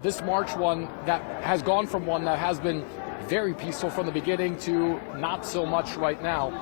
This March one that has gone from one that has been very peaceful from the beginning to not so much right now.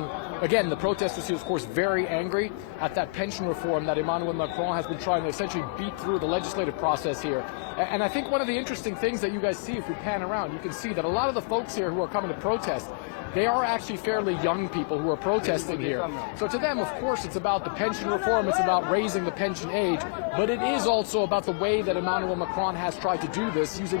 Again, the protesters here, of course, very angry at that pension reform that Emmanuel Macron has been trying to essentially beat through the legislative process here. And I think one of the interesting things that you guys see, if we pan around, you can see that a lot of the folks here who are coming to protest, they are actually fairly young people who are protesting here. So to them, of course, it's about the pension reform, it's about raising the pension age, but it is also about the way that Emmanuel Macron has tried to do this, using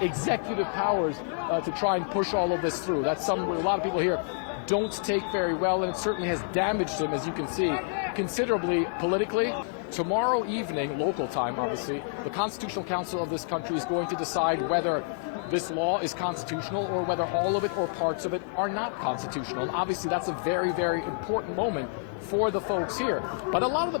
executive powers to try and push all of this through. That's something a lot of people here don't take very well, and it certainly has damaged him, as you can see, considerably politically. Tomorrow evening, local time obviously, the Constitutional Council of this country is going to decide whether this law is constitutional or whether all of it or parts of it are not constitutional. And obviously that's a very, very important moment for the folks here. But a lot of the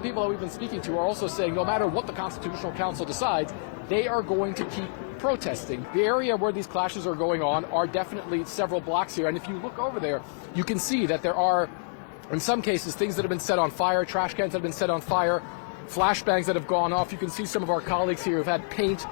people that we've been speaking to are also saying no matter what the Constitutional Council decides, they are going to keep protesting. The area where these clashes are going on are definitely several blocks here, and if you look over there, you can see that there are, in some cases, things that have been set on fire, trash cans that have been set on fire, flashbangs that have gone off. You can see some of our colleagues here who've had paint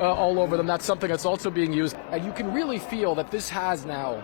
all over them. That's something that's also being used. And you can really feel that this has now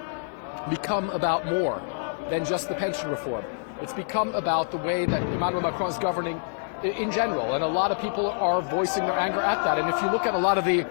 become about more than just the pension reform. It's become about the way that Emmanuel Macron is governing in general, and a lot of people are voicing their anger at that. And if you look at a lot of the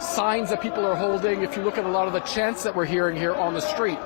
signs that people are holding, if you look at a lot of the chants that we're hearing here on the street,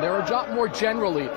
they're a lot more generally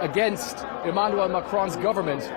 against Emmanuel Macron's government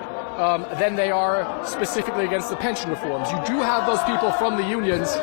than they are specifically against the pension reforms. You do have those people from the unions.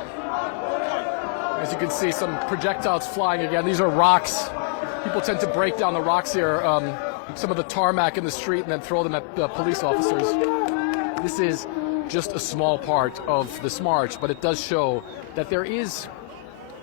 As you can see, some projectiles flying again. These are rocks. People tend to break down the rocks here, some of the tarmac in the street, and then throw them at police officers. This is just a small part of this march, but it does show that there is,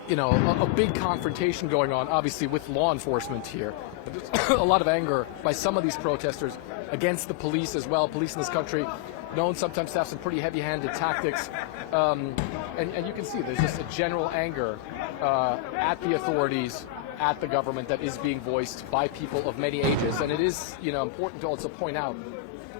you know, a big confrontation going on, obviously, with law enforcement here. But there's a lot of anger by some of these protesters against the police as well. Police in this country known sometimes to have some pretty heavy-handed tactics. And you can see there's just a general anger at the authorities, at the government, that is being voiced by people of many ages. And it is, you know, important to also point out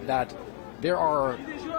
that there are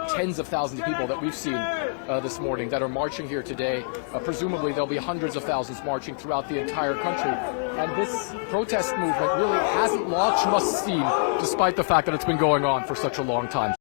tens of thousands of people that we've seen this morning that are marching here today. Presumably there'll be hundreds of thousands marching throughout the entire country. And this protest movement really hasn't lost much steam, despite the fact that it's been going on for such a long time.